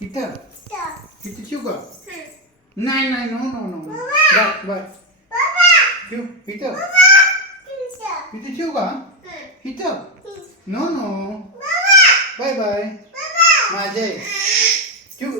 इथं इथं ठेवू का? नाही नाही no no no bye bye ठेव इथं इथं ठेवू का? इथं नो नो बाय बाय माझे ठेव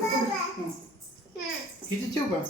इथं ठेवू का?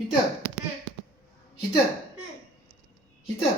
इथं इथं इथं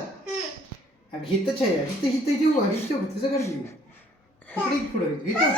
अगं इथंच आहे इथं इथं ठेवू का? इथं ठेव तुझं कर घेऊ इकडे पुढं इथं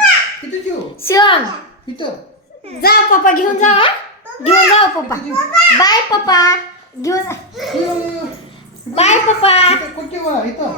इथं ठेव शिवम इथं जा पप्पा घेऊन जा हा? घेऊन जाओ पप्पा बाय पप्पा घेऊन बाय पप्पा इथं कुठे ठेवा इथं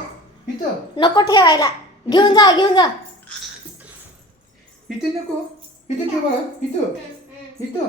इथं नको ठेवायला घेऊन जा इथे नको इथे ठेवा इथं इथं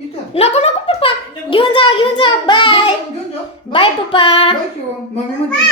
इथं नको नको पप्पा घेऊन जा बाय घेऊन जा बाय पप्पा बाय शिव मम्मी म्हणते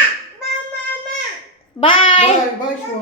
बाय बाय बाय शिव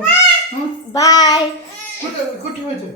हं बाय कुठं कुठे ठेवायचं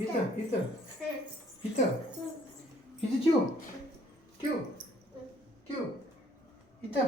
इथं इथं इथं इथं ठेव ठेव ठेव इथं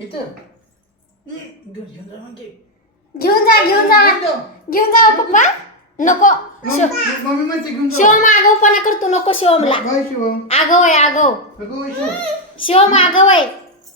इथं घेऊन जा म्हणते घेऊन जा पप्पा नको मम्मी म्हणते घेऊन जा शिवम आगाऊपणा करतो नको शिवमला बाय शिव आगाऊ आहे आगाऊ अगं बाय शिव शिवम आगाऊ आहे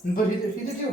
बरं इथं इथं ठेव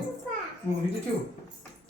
इथं ठेव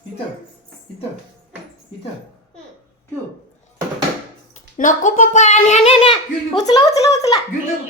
इथं इथं इथं ठेव नको पप्पा आणि उचला घेऊन जा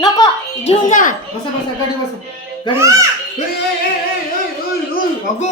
नको घेऊन जा बसा बसा गाडी बसा गाडी अगो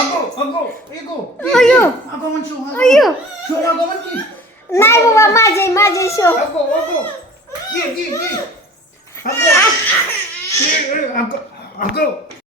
अगो अगो एगो अयो अगो म्हणतो अयो अगो म्हणती